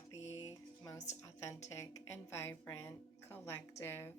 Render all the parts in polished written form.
happy, most authentic and vibrant collective.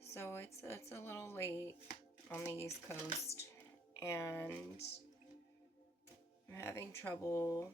So it's a little late on the East Coast, and I'm having trouble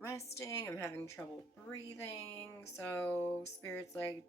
resting. I'm having trouble breathing. So Spirit's like,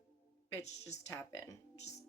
bitch, just tap in.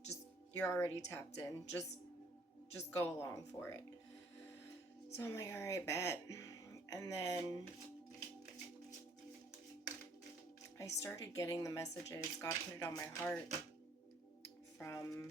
Just you're already tapped in. Just go along for it. So I'm like, all right, bet. And then I started getting the messages. God put it on my heart from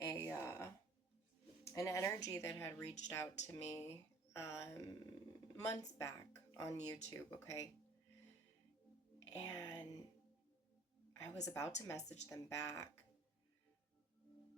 an energy that had reached out to me months back on YouTube, okay? And I was about to message them back,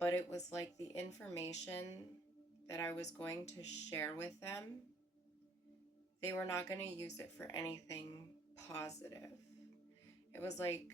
but it was like the information that I was going to share with them, they were not going to use it for anything positive. It was like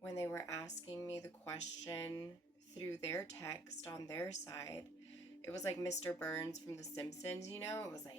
when they were asking me the question through their text on their side, it was like Mr. Burns from The Simpsons, you know? It was like,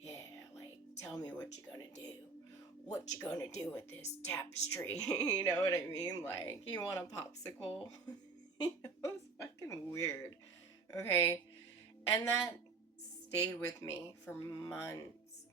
yeah, like, tell me what you're gonna do. What you gonna do with this tapestry? You know what I mean? Like, you want a popsicle? It was fucking weird. Okay? And that stayed with me for months.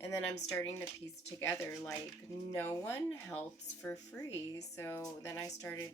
And then I'm starting to piece together, like, no one helps for free. So then I started,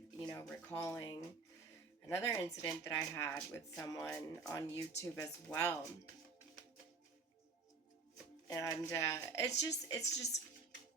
recalling another incident that I had with someone on YouTube as well. And it's just,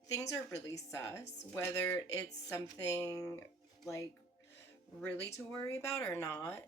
things are really sus, whether it's something like really to worry about or not.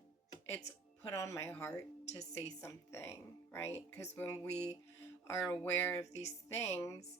It's put on my heart to say something, right? Because when we are aware of these things,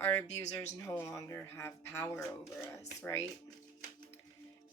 our abusers no longer have power over us, right?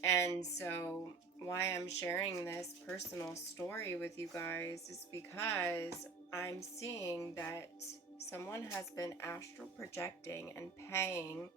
And so why I'm sharing this personal story with you guys is because I'm seeing that someone has been astral projecting and paying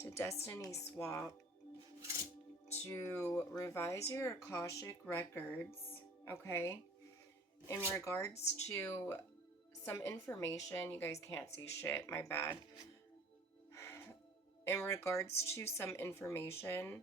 to Destiny Swap to revise your Akashic records, okay? In regards to some information, you guys can't see shit, my bad. In regards to some information,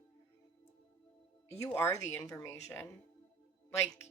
you are the information. Like,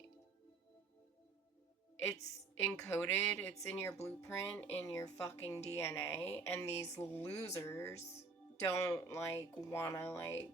it's encoded, it's in your blueprint, in your fucking DNA, and these losers don't, like, wanna, like,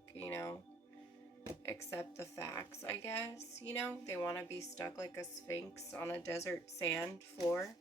accept the facts, I guess, They want to be stuck like a sphinx on a desert sand floor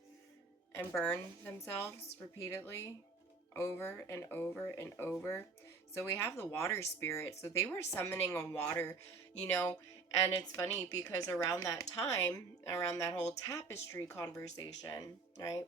and burn themselves repeatedly over and over and over. So we have the water spirit. So they were summoning a water, and it's funny because around that time, around that whole tapestry conversation, right?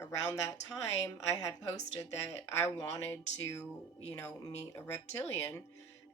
Around that time, I had posted that I wanted to, meet a reptilian.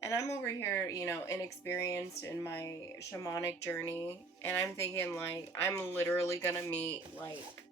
And I'm over here, inexperienced in my shamanic journey. And I'm thinking, like, I'm literally going to meet, like,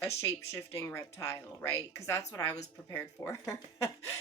a shape-shifting reptile, right? Because that's what I was prepared for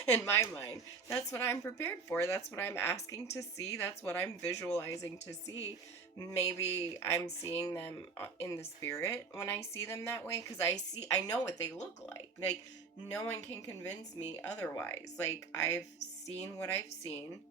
in my mind. That's what I'm prepared for. That's what I'm asking to see. That's what I'm visualizing to see. Maybe I'm seeing them in the spirit when I see them that way, because I know what they look like. Like, no one can convince me otherwise. Like, I've seen what I've seen,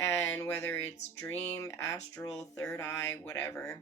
and whether it's dream, astral, third eye, whatever,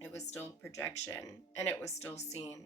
it was still projection, and it was still seen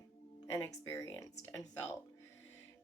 and experienced and felt.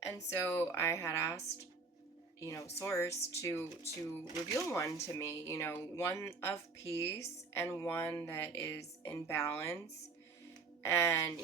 And so I had asked, Source to reveal one to me, one of peace and one that is in balance. And,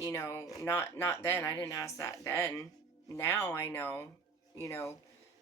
not then. I didn't ask that then. Now I know,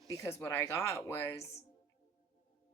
because what I got was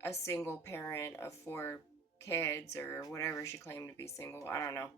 a single parent of 4 kids, or whatever she claimed to be single. I don't know.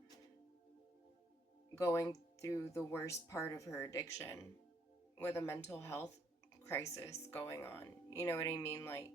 Going through the worst part of her addiction with a mental health crisis going on. You know what I mean? Like,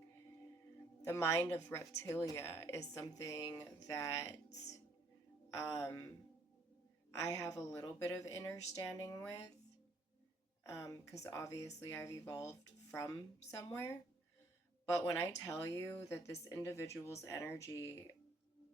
the mind of reptilia is something that I have a little bit of understanding with, because obviously I've evolved from somewhere. But when I tell you that this individual's energy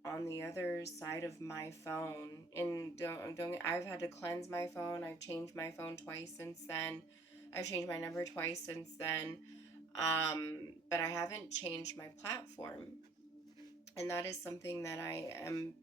on the other side of my phone. And don't I've had to cleanse my phone. I've changed my phone twice since then. I've changed my number twice since then. But I haven't changed my platform. And that is something that I am,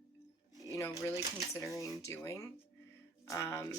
really considering doing. Um,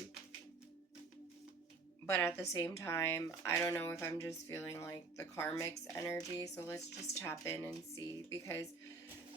but at the same time, I don't know if I'm just feeling like the karmic's energy. So let's just tap in and see, because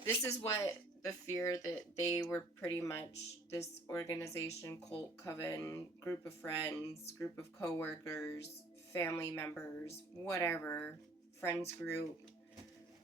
this is what the fear that they were pretty much this organization, cult, coven, group of friends, group of coworkers, family members, whatever, friends group,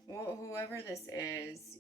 whoever this is,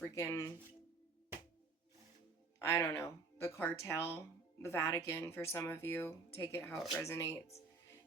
freaking, I don't know, the cartel, the Vatican, for some of you, take it how it resonates.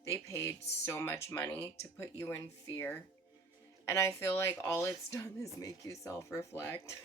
They paid so much money to put you in fear. And I feel like all it's done is make you self-reflect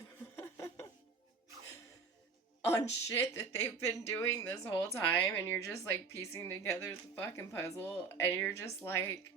on shit that they've been doing this whole time. And you're just like piecing together the fucking puzzle. And you're just like,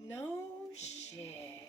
no shit.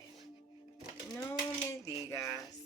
No me digas.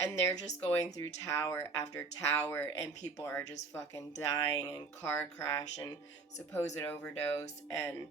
And they're just going through tower after tower, and people are just fucking dying, and car crash and supposed overdose, and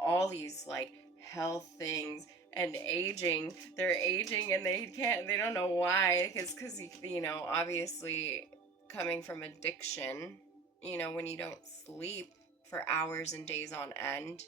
all these like health things, and aging. They're aging and they don't know why, because obviously coming from addiction, when you don't sleep for hours and days on end,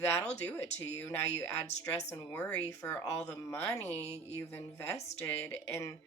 that'll do it to you. Now you add stress and worry for all the money you've invested in,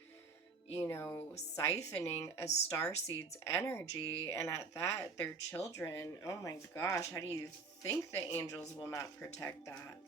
siphoning a starseed's energy, and at that, their children. Oh my gosh, how do you think the angels will not protect that?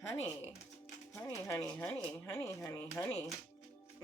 Honey, honey, honey, honey, honey, honey, honey.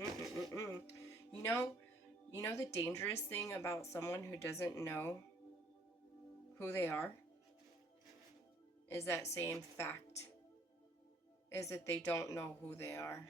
Mm-mm-mm-mm. You know, the dangerous thing about someone who doesn't know who they are is that same fact, is that they don't know who they are.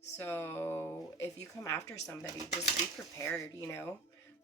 So if you come after somebody, just be prepared,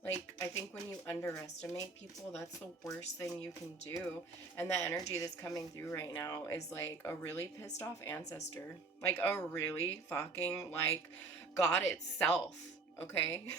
Like, I think when you underestimate people, that's the worst thing you can do. And the energy that's coming through right now is like a really pissed off ancestor. Like a really fucking, like, God itself, okay?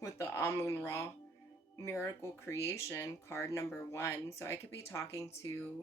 With the Amun Ra miracle creation card number 1. So I could be talking to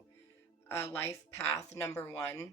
a life path number 1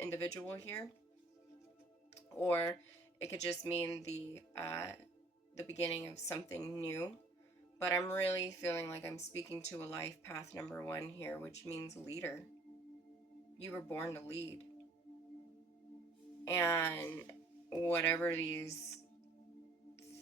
individual here, or it could just mean the beginning of something new. But I'm really feeling like I'm speaking to a life path number 1 here, which means leader. You were born to lead, and whatever these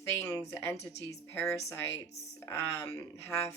things, entities, parasites, half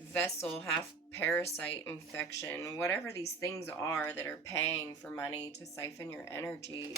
vessel, half parasite infection, whatever these things are that are paying for money to siphon your energy,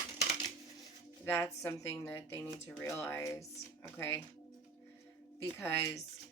that's something that they need to realize, okay? Because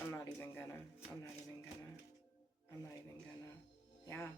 I'm not even gonna. Yeah.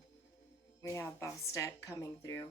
We have Bastet coming through.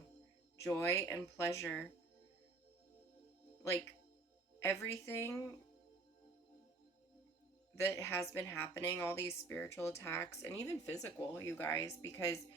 Joy and pleasure. Like, everything that has been happening, all these spiritual attacks, and even physical, you guys, because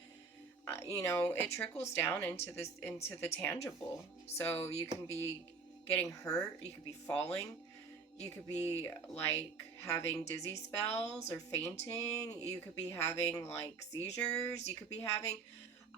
it trickles down into the tangible. So you can be getting hurt, you could be falling, you could be like having dizzy spells or fainting, you could be having like seizures, you could be having,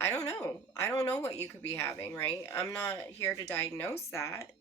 I don't know what you could be having, right? I'm not here to diagnose that,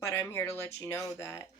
but I'm here to let you know that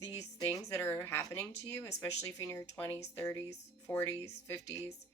these things that are happening to you, especially if in your 20s, 30s, 40s, 50s,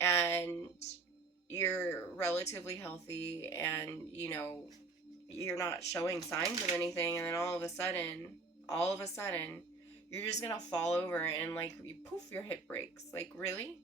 and you're relatively healthy, and you're not showing signs of anything, and then all of a sudden you're just gonna fall over, and like you poof, your hip breaks. Like, really?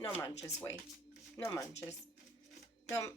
No manches, way. No manches. Don't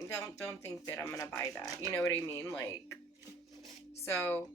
think that I'm gonna buy that. You know what I mean? Like, so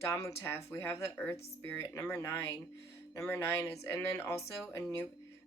Damutef, we have the earth spirit, number 9. Number 9 is, and then also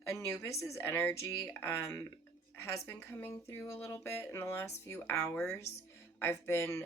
Anubis's energy has been coming through a little bit in the last few hours. I've been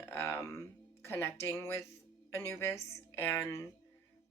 connecting with Anubis and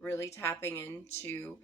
really tapping into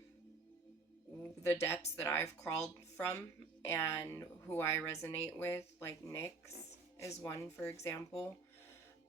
the depths that I've crawled from and who I resonate with, like Nyx is one, for example.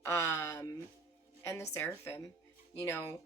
Um, and the seraphim, you know,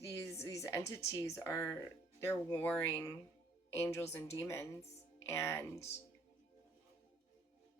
these entities are, they're warring angels and demons, and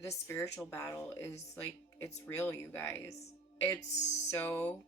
the spiritual battle is like, it's real, you guys. It's so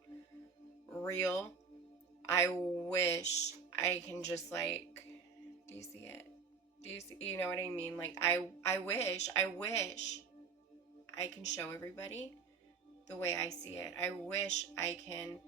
real. I wish I can just like, do you see it? Do you see, you know what I mean? Like I wish I can show everybody the way I see it. I wish I can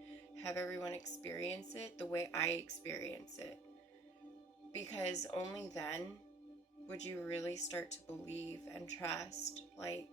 have everyone experience it the way I experience it. Because only then would you really start to believe and trust, like,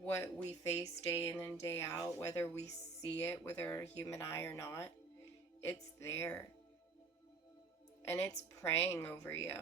what we face day in and day out, whether we see it with our human eye or not. It's there. And it's praying over you.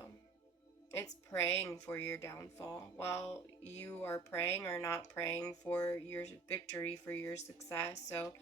It's praying for your downfall, while you are praying or not praying for your victory, for your success. So,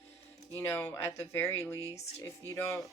at the very least, if you don't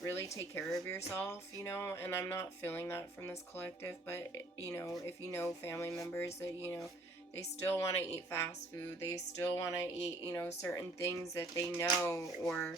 really take care of yourself, and I'm not feeling that from this collective, but, if family members that, they still want to eat fast food, they still want to eat, certain things that they know, or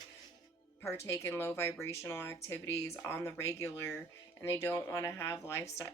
partake in low vibrational activities on the regular, and they don't want to have lifestyle,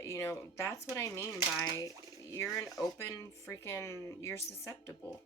that's what I mean by, you're an open freaking, you're susceptible.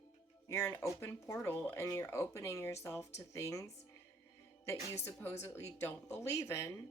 You're an open portal, and you're opening yourself to things that you supposedly don't believe in.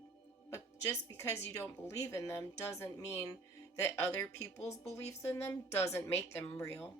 But just because you don't believe in them doesn't mean that other people's beliefs in them doesn't make them real.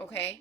Okay?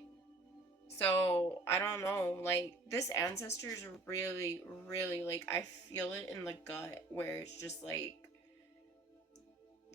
So, I don't know, like, this ancestors really, really, like, I feel it in the gut, where it's just like,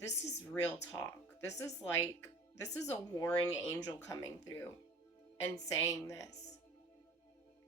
this is real talk. This is a warring angel coming through and saying this,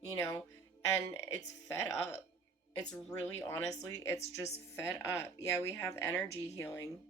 and it's fed up. It's really, honestly, it's just fed up. Yeah, we have energy healing.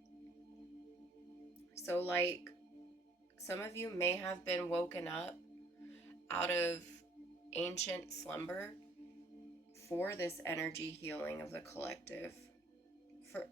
So, like, some of you may have been woken up out of ancient slumber for this energy healing of the collective. For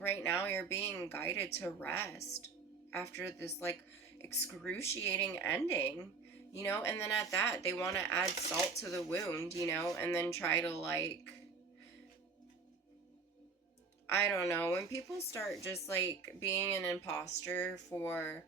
right now, you're being guided to rest after this, like, excruciating ending, and then at that, they want to add salt to the wound, and then try to, like, I don't know, when people start just, like, being an imposter for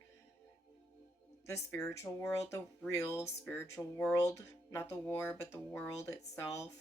the spiritual world, the real spiritual world, not the war, but the world itself,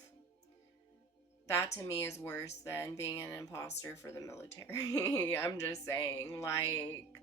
that to me is worse than being an imposter for the military. I'm just saying, like,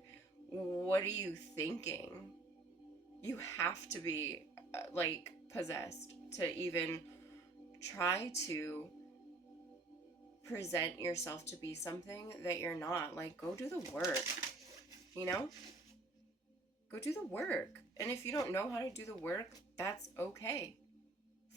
what are you thinking? You have to be, like, possessed to even try to present yourself to be something that you're not. Like, go do the work, you know? Go do the work. And if you don't know how to do the work, that's okay.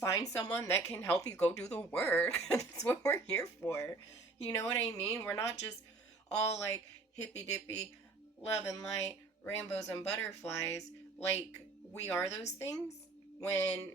Find someone that can help you go do the work. That's what we're here for. You know what I mean? We're not just all like hippy dippy, love and light, rainbows and butterflies. Like, we are those things when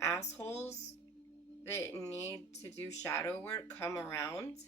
assholes that need to do shadow work come around,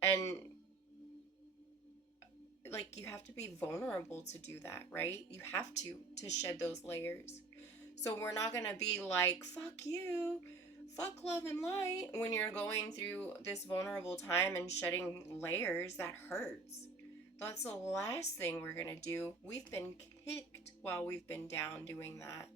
and like, you have to be vulnerable to do that, right? You have to shed those layers. So we're not gonna be like, fuck you, fuck love and light, when you're going through this vulnerable time and shedding layers. That hurts. That's the last thing we're gonna do. We've been kicked while we've been down doing that.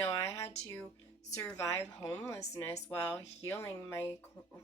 I had to survive homelessness while healing my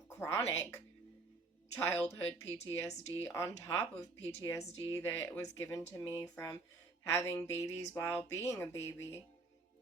chronic childhood PTSD, on top of PTSD that was given to me from having babies while being a baby.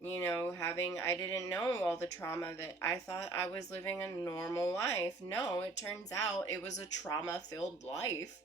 I didn't know all the trauma, that I thought I was living a normal life. No, it turns out it was a trauma-filled life.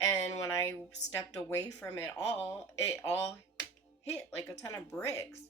And when I stepped away from it all hit like a ton of bricks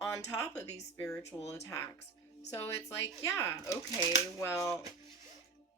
on top of these spiritual attacks. So it's like, yeah, okay, well,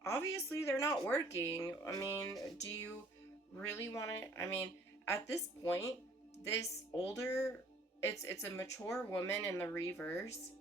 obviously they're not working. I mean, do you really want to? I mean, at this point, this older, it's a mature woman in the reverse.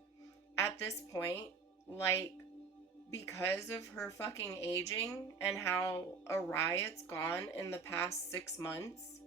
At this point, like, because of her fucking aging and how awry it's gone in the past 6 months.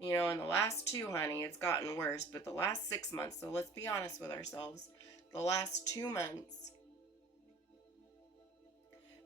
You know, in the last two, honey, it's gotten worse, but the last 6 months, so let's be honest with ourselves. The last 2 months,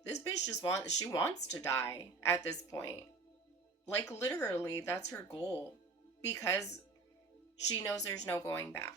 this bitch she wants to die at this point. Like, literally, that's her goal. Because she knows there's no going back.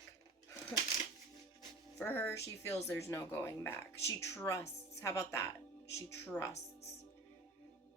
For her, she feels there's no going back. She trusts. How about that? She trusts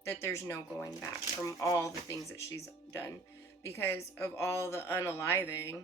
that there's no going back from all the things that she's done. Because of all the unaliving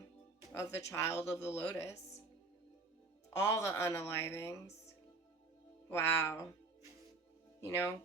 of the child of the lotus. All the unalivings. Wow. You know?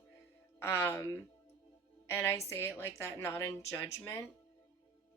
And I say it like that, not in judgment,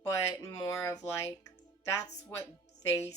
but more of like, that's what they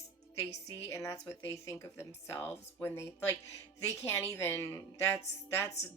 see, and that's what they think of themselves when they, like, they can't even, that's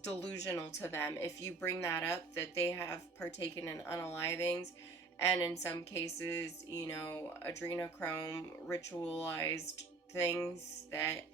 delusional to them if you bring that up, that they have partaken in unalivings, and in some cases, you know, adrenochrome ritualized things that,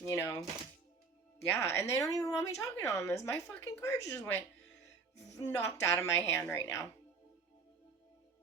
you know, yeah. And they don't even want me talking on this. My fucking cards just went knocked out of my hand right now.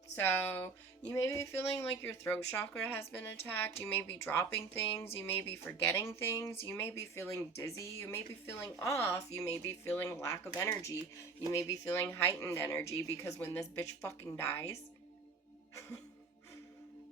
So, you may be feeling like your throat chakra has been attacked. You may be dropping things. You may be forgetting things. You may be feeling dizzy. You may be feeling off. You may be feeling lack of energy. You may be feeling heightened energy because when this bitch fucking dies.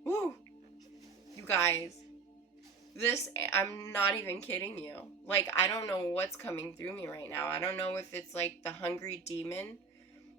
Woo! You guys. This, I'm not even kidding you. Like, I don't know what's coming through me right now. I don't know if it's like the hungry demon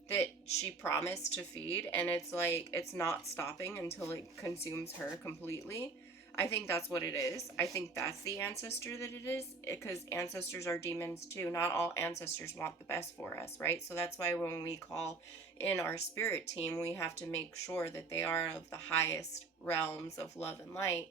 that she promised to feed, and it's like, it's not stopping until it consumes her completely. I think that's what it is. I think that's the ancestor that it is, because ancestors are demons too. Not all ancestors want the best for us, right? So that's why when we call in our spirit team, we have to make sure that they are of the highest realms of love and light,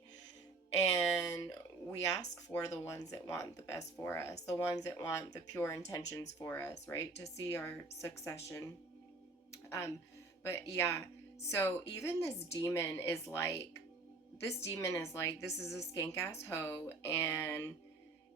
and we ask for the ones that want the best for us, the ones that want the pure intentions for us, right? To see our succession. But yeah, so even this demon is like, this is a skank ass hoe, and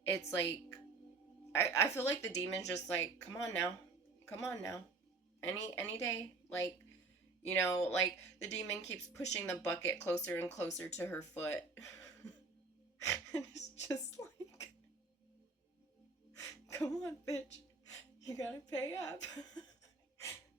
it's like, I feel like the demon's just like, come on now, any day, like, you know, like the demon keeps pushing the bucket closer and closer to her foot. And it's just like, come on, bitch, you gotta pay up.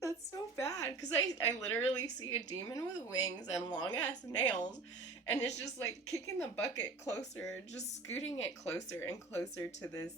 That's so bad, because I literally see a demon with wings and long ass nails, and it's just like kicking the bucket closer, just scooting it closer and closer to this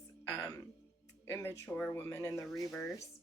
immature woman in the reverse.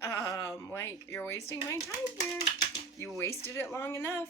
Like, you're wasting my time here. You wasted it long enough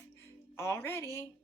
already.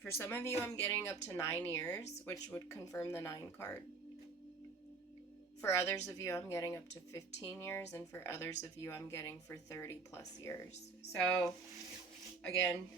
For some of you, I'm getting up to 9 years, which would confirm the 9 card. For others of you, I'm getting up to 15 years, and for others of you, I'm getting for 30 plus years. So, again,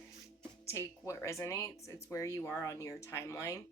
take what resonates. It's where you are on your timeline.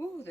Ooh,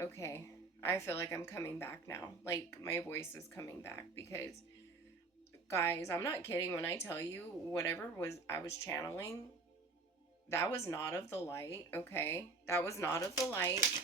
okay. I feel like I'm coming back now. Like, my voice is coming back, because, guys, I'm not kidding when I tell you, whatever I was channeling, that was not of the light, okay? That was not of the light,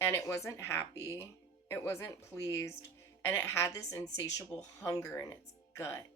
and it wasn't happy. It wasn't pleased, and it had this insatiable hunger in its gut.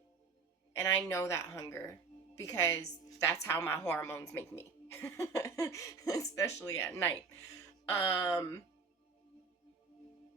And I know that hunger, because that's how my hormones make me. Especially at night.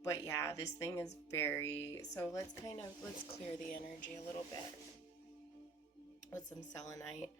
But yeah, this thing is very, so let's clear the energy a little bit with some selenite.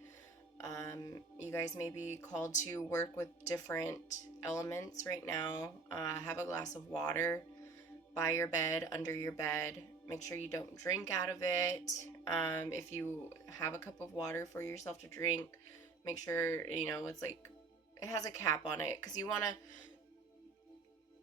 You guys may be called to work with different elements right now. Have a glass of water by your bed, under your bed. Make sure you don't drink out of it. If you have a cup of water for yourself to drink, make sure, you know, it's like, it has a cap on it, because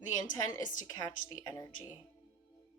the intent is to catch the energy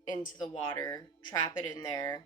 into the water, trap it in there,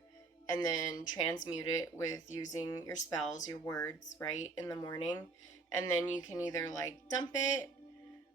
and then transmute it with using your spells, your words, right, in the morning. And then you can either like dump it,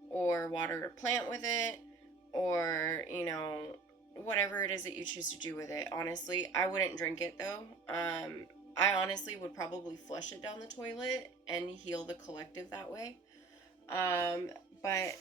or water a plant with it, or, you know, whatever it is that you choose to do with it. Honestly, I wouldn't drink it though. I honestly would probably flush it down the toilet and heal the collective that way. But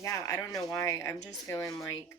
yeah, I don't know why. I'm just feeling like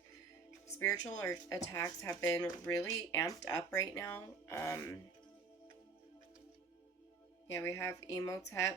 spiritual attacks have been really amped up right now. Yeah, we have Emotep.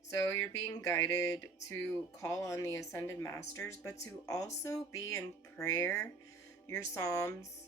So you're being guided to call on the ascended masters, but to also be in prayer, your psalms.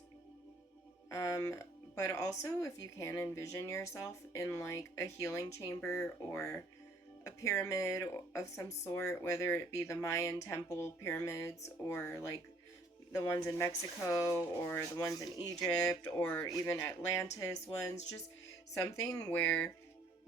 Um, but also if you can envision yourself in like a healing chamber or a pyramid of some sort, whether it be the Mayan temple pyramids or like the ones in Mexico or the ones in Egypt or even Atlantis ones, just something where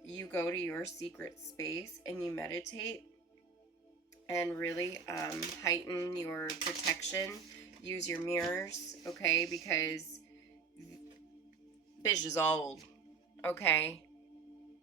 you go to your secret space and you meditate and really heighten your protection. Use your mirrors, okay? Because bitch is old, okay?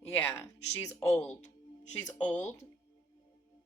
Yeah, she's old. She's old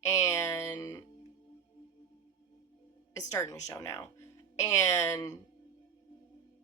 and it's starting to show now. And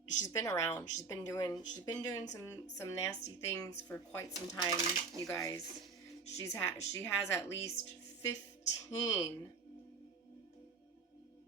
she's been around. She's been doing some nasty things for quite some time, you guys. She has at least 15,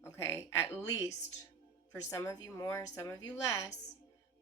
okay? At least, for some of you more, some of you less,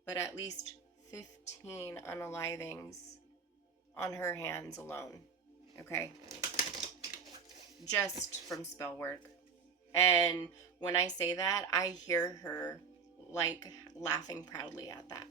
but at least 15 unalivings on her hands alone, okay? Just from spell work. And when I say that, I hear her like laughing proudly at that.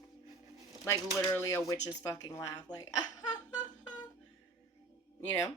Like literally a witch's fucking laugh. Like, you know?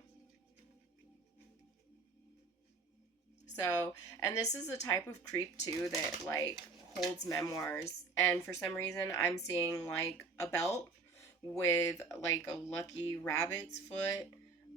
So, and this is a type of creep too that like holds memoirs. And for some reason, I'm seeing like a belt with like a lucky rabbit's foot,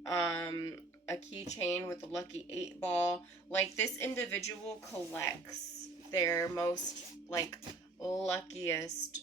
um, a keychain with a lucky 8 ball. Like this individual collects their most like luckiest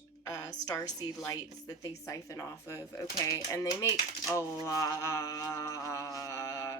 starseed lights that they siphon off of, okay? And they make a lot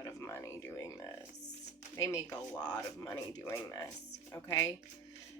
of money doing this. They make a lot of money doing this, okay?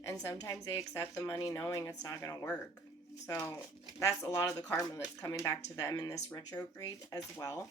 And sometimes they accept the money knowing it's not going to work. So that's a lot of the karma that's coming back to them in this retrograde as well.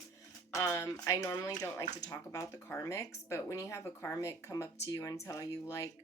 I normally don't like to talk about the karmics, but when you have a karmic come up to you and tell you, like,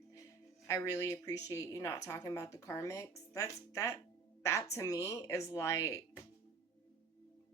I really appreciate you not talking about the karmics, that to me is like,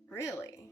really?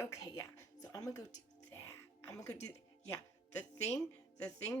Okay, yeah. So I'm gonna go do that. I'm gonna go do yeah. The thing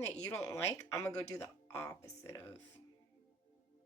that you don't like, I'm gonna go do the opposite of.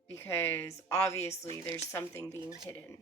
Because obviously there's something being hidden.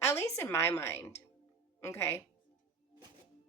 At least in my mind. Okay?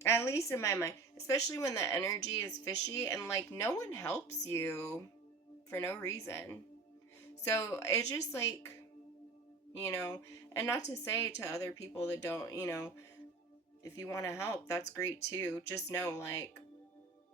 At least in my mind. Especially when the energy is fishy and like no one helps you for no reason. So it's just like, you know, and not to say to other people that don't, you know, if you want to help, that's great too. Just know, like,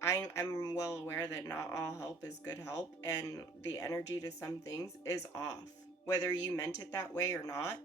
I'm well aware that not all help is good help, and the energy to some things is off. Whether you meant it that way or not,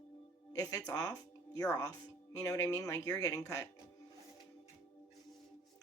if it's off, you're off. You know what I mean? Like, you're getting cut.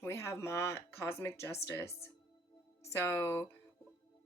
We have Ma, Cosmic Justice. So,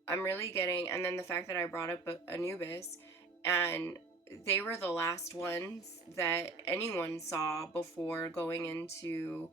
I'm really getting, and then the fact that I brought up Anubis, and they were the last ones that anyone saw before going into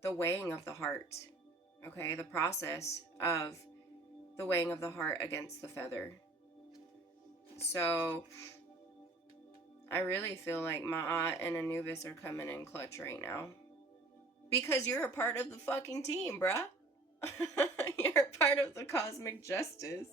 the weighing of the heart. Okay, the process of the weighing of the heart against the feather. So I really feel like Ma'at and Anubis are coming in clutch right now. Because you're a part of the fucking team, bruh. You're a part of the cosmic justice.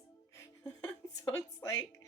So it's like,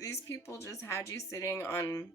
these people just had you sitting on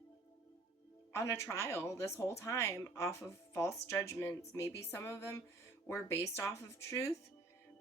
a trial this whole time off of false judgments. Maybe some of them were based off of truth,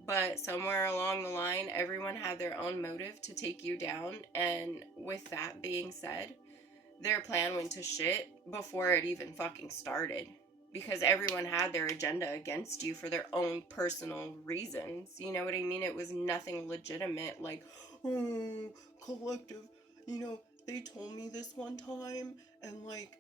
but somewhere along the line, everyone had their own motive to take you down. And with that being said, their plan went to shit before it even fucking started. Because everyone had their agenda against you for their own personal reasons. You know what I mean? It was nothing legitimate, like, oh, collective, you know, they told me this one time, and like,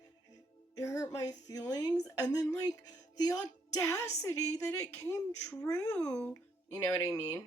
it hurt my feelings, and then like, the audacity that it came true. You know what I mean?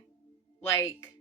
Like,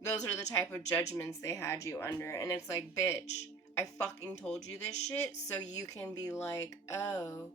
those are the type of judgments they had you under. And it's like, bitch, I fucking told you this shit so you can be like, oh,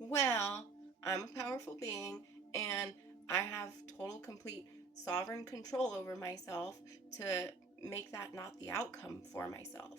well, I'm a powerful being and I have total, complete, sovereign control over myself to make that not the outcome for myself.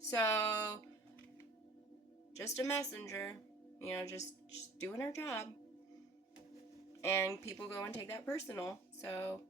So, just a messenger, just doing her job. And people go and take that personal. So,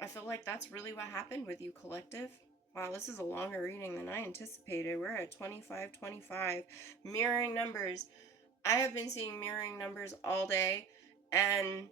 I feel like that's really what happened with you, collective. Wow, this is a longer reading than I anticipated. We're at 2525. Mirroring numbers. I have been seeing mirroring numbers all day. And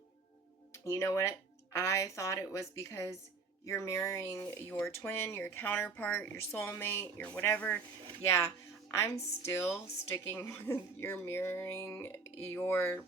you know what? I thought it was because you're mirroring your twin, your counterpart, your soulmate, your whatever. Yeah, I'm still sticking with you're mirroring your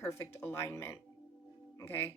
perfect alignment. Okay?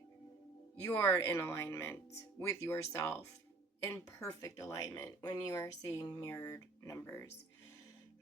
You're in alignment with yourself, in perfect alignment when you are seeing mirrored numbers.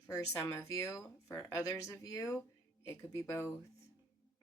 For some of you, for others of you, it could be both.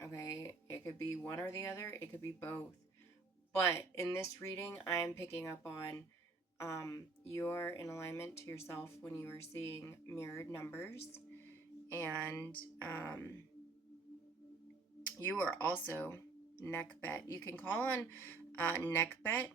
Okay, it could be one or the other, it could be both. But in this reading, I am picking up on you're in alignment to yourself when you are seeing mirrored numbers. And you are also neck bet. You can call on neck bet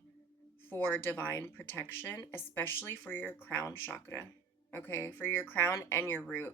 for divine protection, especially for your crown chakra. Okay, for your crown and your root.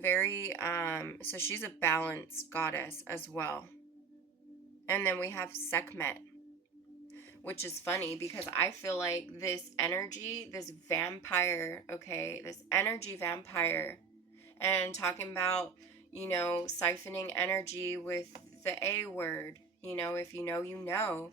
Very so she's a balanced goddess as well. And then we have Sekhmet, which is funny because I feel like this energy, this vampire, okay, this energy vampire, and talking about, siphoning energy with the A word, if you know, you know.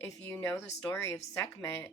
If you know the story of Sekhmet,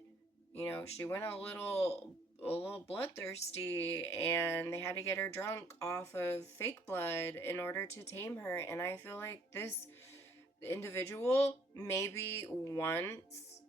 she went a little bloodthirsty and they had to get her drunk off of fake blood in order to tame her. And I feel like this individual maybe once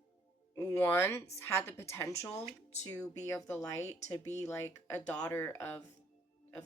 had the potential to be of the light, to be like a daughter of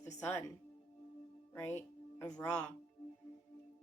the sun, right? Of Ra.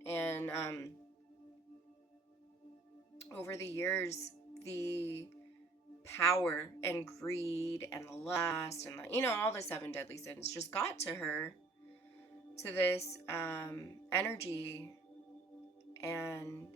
And over the years, the power and greed and the lust and all the 7 deadly sins just got to her, to this energy, and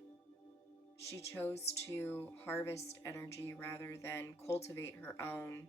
she chose to harvest energy rather than cultivate her own.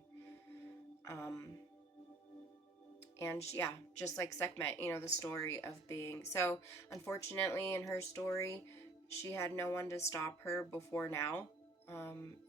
And yeah, just like Sekhmet, the story of being. So unfortunately, in her story, she had no one to stop her before now.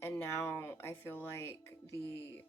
And now I feel like the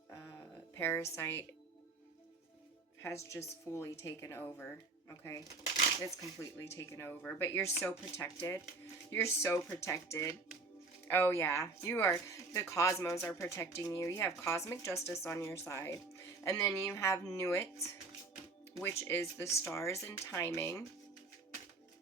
parasite has just fully taken over. Okay, it's completely taken over. But you're so protected. You're so protected. Oh yeah, you are. The cosmos are protecting you. You have cosmic justice on your side. And then you have Nuit, which is the stars and timing.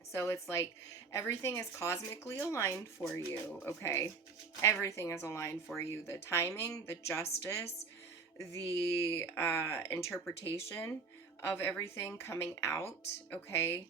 So it's like everything is cosmically aligned for you, okay? Everything is aligned for you. The timing, the justice, the interpretation of everything coming out, okay?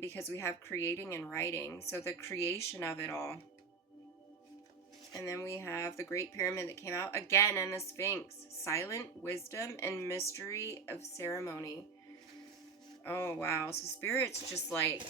Because we have creating and writing. So the creation of it all. And then we have the Great Pyramid that came out again, and the Sphinx. Silent wisdom and mystery of ceremony. Oh, wow. So Spirit's just like,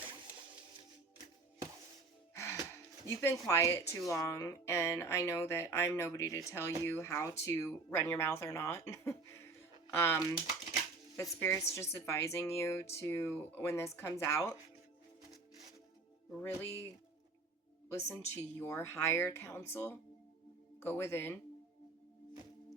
you've been quiet too long, and I know that I'm nobody to tell you how to run your mouth or not. But Spirit's just advising you to, when this comes out, really listen to your higher counsel. Go within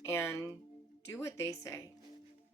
and do what they say,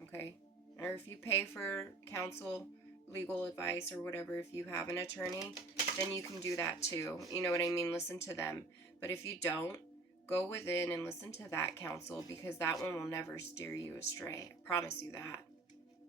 okay? Or if you pay for counsel, legal advice, or whatever, if you have an attorney, then you can do that too. You know what I mean? Listen to them. But if you don't, go within and listen to that counsel, because that one will never steer you astray. I promise you that.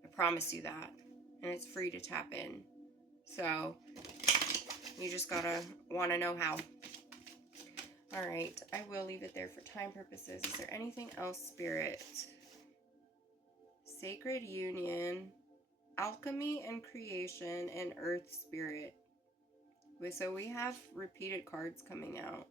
I promise you that. And it's free to tap in. So you just gotta want to know how. All right, I will leave it there for time purposes. Is there anything else, Spirit? Sacred union, alchemy and creation, and earth spirit. So we have repeated cards coming out.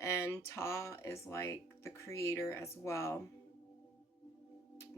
And Ta is like the creator as well,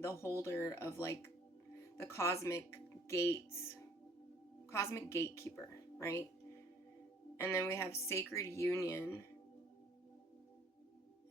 the holder of like the cosmic gates, cosmic gatekeeper, right? And then we have sacred union,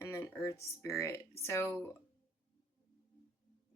and then earth spirit. So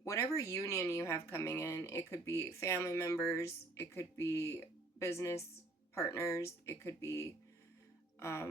whatever union you have coming in, it could be family members, it could be business partners, it could be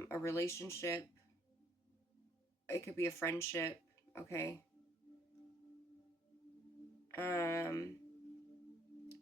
a relationship, it could be a friendship, okay?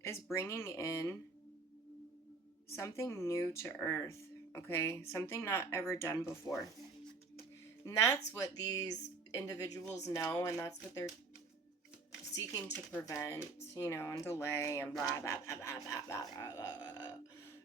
Is bringing in something new to earth, okay? Something not ever done before. And that's what these individuals know, and that's what they're seeking to prevent, and delay and blah, blah, blah, blah, blah, blah, blah, blah.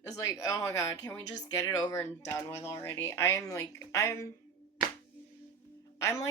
It's like, oh my God, can we just get it over and done with already? I'm like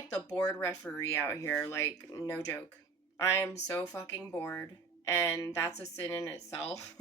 the board referee out here, like, no joke. I am so fucking bored, and that's a sin in itself.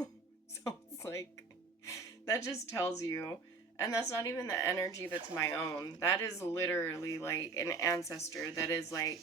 So it's like, that just tells you, and that's not even the energy that's my own. That is literally like an ancestor that is like,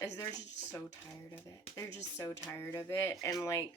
they're just so tired of it. They're just so tired of it. And like,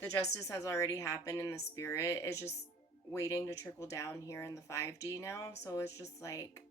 the justice has already happened in the spirit. It's just waiting to trickle down here in the 5D now. So it's just like,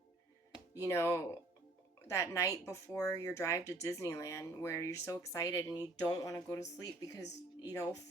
that night before your drive to Disneyland where you're so excited and you don't want to go to sleep because,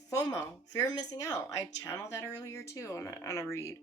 FOMO, fear of missing out. I channeled that earlier too on a read.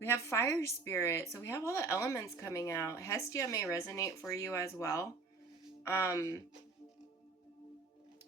We have fire spirit, so we have all the elements coming out. Hestia may resonate for you as well.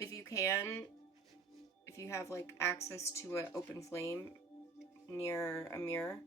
If you have like access to an open flame near a mirror,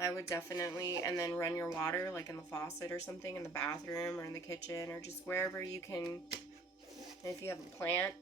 I would definitely, and then run your water like in the faucet or something in the bathroom or in the kitchen or just wherever you can. If you have a plant,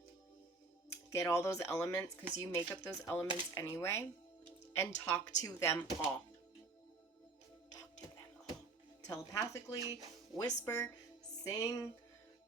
get all those elements because you make up those elements anyway, and talk to them all. Talk to them all. Telepathically, whisper, sing,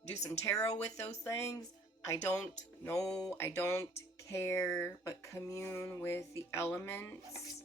do some tarot with those things. I don't know, I don't care, but commune with the elements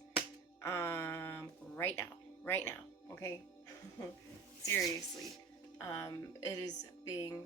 right now, okay? Seriously. It is being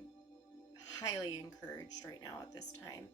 highly encouraged right now at this time.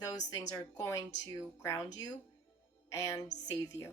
Those things are going to ground you and save you,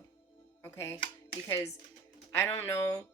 okay? Because I don't know,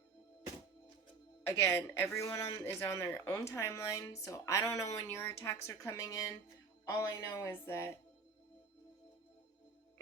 again, everyone is on their own timeline, so I don't know when your attacks are coming in. All I know is that,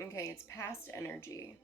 okay, it's past energy.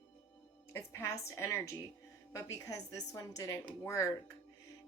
It's past energy. But because this one didn't work,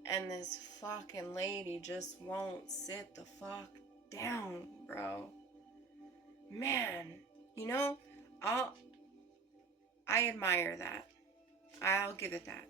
and this fucking lady just won't sit the fuck down, bro. Man, I admire that. I'll give it that.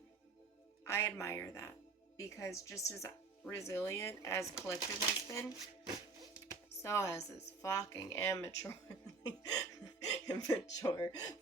I admire that. Because just as resilient as Collective has been, so has this fucking immature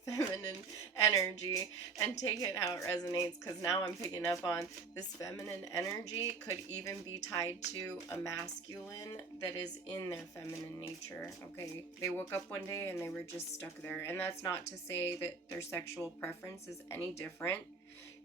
feminine energy. And take it how it resonates, because now I'm picking up on this feminine energy could even be tied to a masculine that is in their feminine nature, okay? They woke up one day and they were just stuck there. And that's not to say that their sexual preference is any different.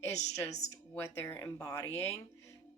It's just what they're embodying.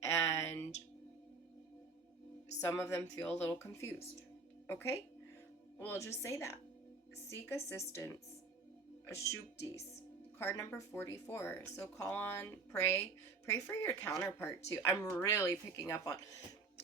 And some of them feel a little confused. Okay? We'll just say that. Seek assistance. Ashuptis. Card number 44. So call on, pray. Pray for your counterpart too. I'm really picking up on,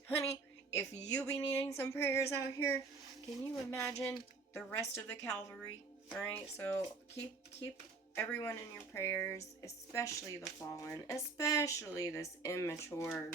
honey, if you be needing some prayers out here, can you imagine the rest of the cavalry? Alright, so keep everyone in your prayers, especially the fallen, especially this immature,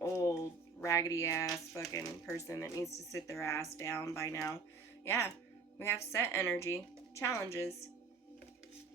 old, raggedy ass fucking person that needs to sit their ass down by now. Yeah, we have set energy, challenges,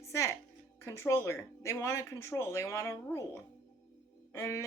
set, controller. They want to control, they want to rule. And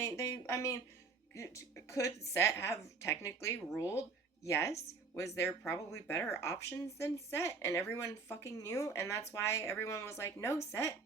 could set have technically ruled? Yes. Was there probably better options than set? And everyone fucking knew, and that's why everyone was like, no, set.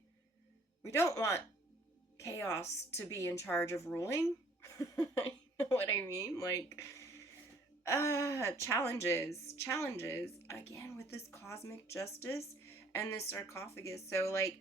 We don't want chaos to be in charge of ruling. You know what I mean? Like, challenges again with this cosmic justice and this sarcophagus. So like,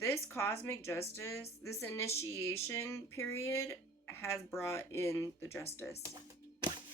this cosmic justice, this initiation period has brought in the justice.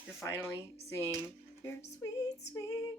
You're finally seeing your sweet, sweet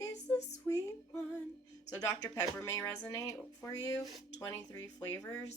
is the sweet one. So Dr. Pepper may resonate for you. 23 flavors.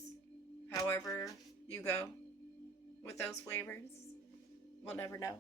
However you go with those flavors, we'll never know.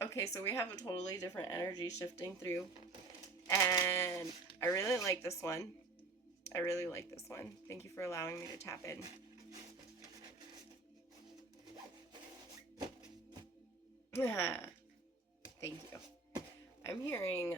Okay, so we have a totally different energy shifting through. And I really like this one. I really like this one. Thank you for allowing me to tap in. Thank you. I'm hearing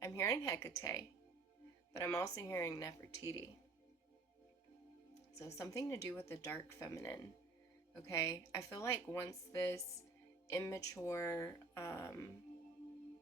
Hecate, but I'm also hearing Nefertiti. So something to do with the dark feminine. Okay, I feel like once this immature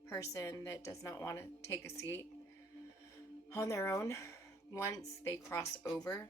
person that does not want to take a seat on their own, once they cross over,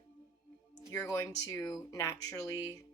you're going to naturally,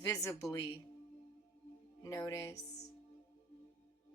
visibly notice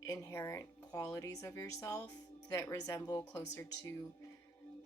inherent qualities of yourself that resemble closer to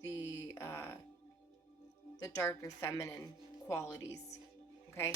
the darker feminine qualities. Okay,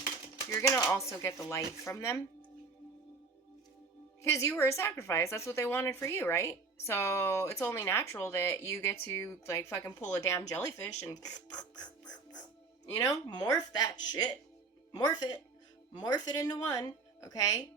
you're gonna also get the light from them because you were a sacrifice. That's what they wanted for you, right? So it's only natural that you get to like fucking pull a damn jellyfish and morph that shit, morph it into one. Okay,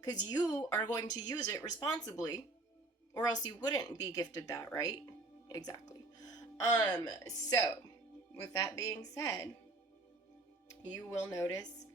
because you are going to use it responsibly, or else you wouldn't be gifted that, right? Exactly. So with that being said, you will notice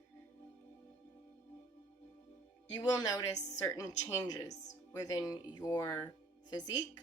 certain changes within your physique,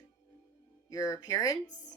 your appearance,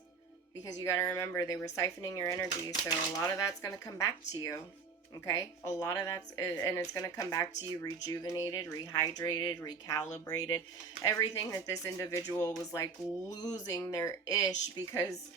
because you got to remember they were siphoning your energy, so a lot of that's going to come back to you. Okay, a lot of and it's going to come back to you rejuvenated, rehydrated, recalibrated. Everything that this individual was like losing their ish because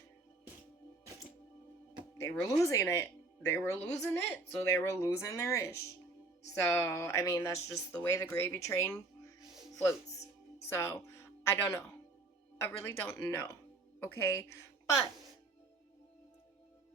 they were losing it. So they were losing their ish. So, I mean, that's just the way the gravy train floats. So, I don't know. I really don't know. Okay, but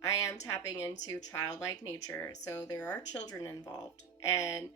I am tapping into childlike nature, so there are children involved, and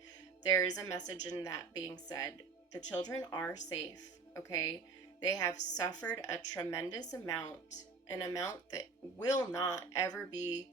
there is a message in that being said. The children are safe, okay? They have suffered a tremendous amount, an amount that will not ever be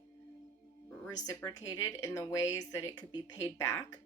reciprocated in the ways that it could be paid back,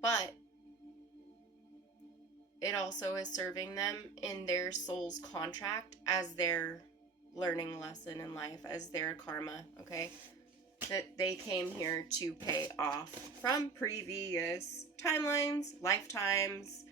but it also is serving them in their soul's contract as their learning lesson in life, as their karma, okay? That they came here to pay off from previous timelines, lifetimes,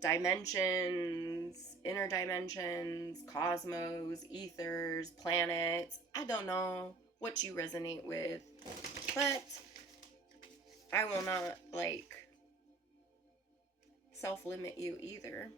dimensions, inner dimensions, cosmos, ethers, planets. I don't know what you resonate with, but I will not self-limit you either.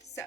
So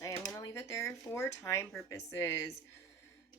I am going to leave it there for time purposes.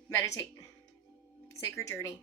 Meditate. Sacred Journey.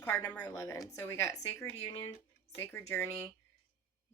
Card number 11. So we got Sacred Union, Sacred Journey.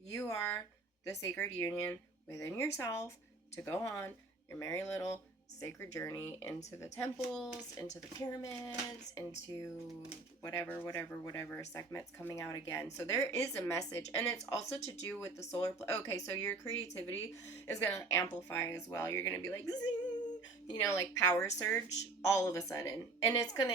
You are the sacred union within yourself to go on your merry little sacred journey into the temples, into the pyramids, into whatever segment's coming out again. So there is a message, and it's also to do with the solar okay, so your creativity is going to amplify as well. You're going to be like zing, like power surge all of a sudden, and it's going to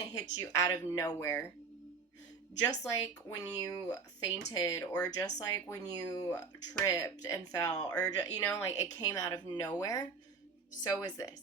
hit you out of nowhere. Just like when you fainted, or just like when you tripped and fell, or it came out of nowhere. So is this.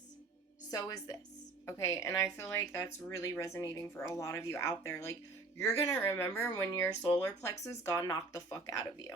Okay, and I feel like that's really resonating for a lot of you out there. Like, you're gonna remember when your solar plexus got knocked the fuck out of you.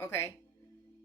Okay?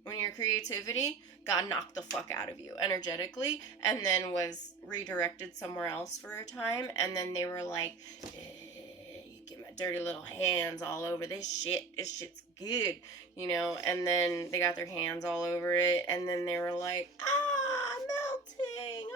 When your creativity got knocked the fuck out of you energetically, and then was redirected somewhere else for a time, and then they were like, you get my dirty little hands all over this shit. This shit's good, and then they got their hands all over it, and then they were like, I'm melting.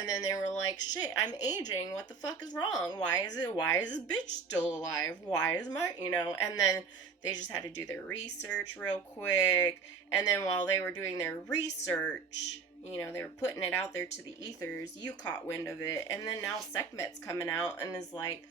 And then they were like, shit, I'm aging. What the fuck is wrong? Why is this bitch still alive? Why is my, and then they just had to do their research real quick. And then while they were doing their research, they were putting it out there to the ethers. You caught wind of it. And then now Sekhmet's coming out and is like,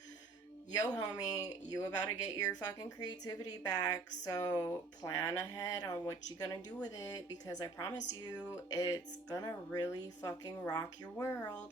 yo, homie, you about to get your fucking creativity back, so plan ahead on what you're gonna do with it, because I promise you, it's gonna really fucking rock your world.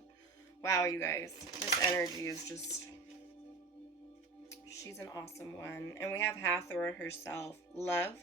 Wow, you guys, this energy is just, she's an awesome one. And we have Hathor herself, love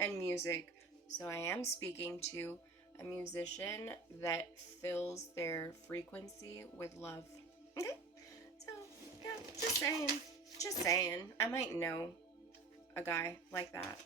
and music. So I am speaking to a musician that fills their frequency with love. Okay? So, yeah, just saying, I might know a guy like that,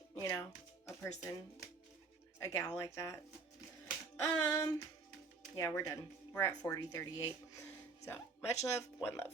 a person, a gal like that. Yeah, we're done. We're at 40:38. So, much love, one love.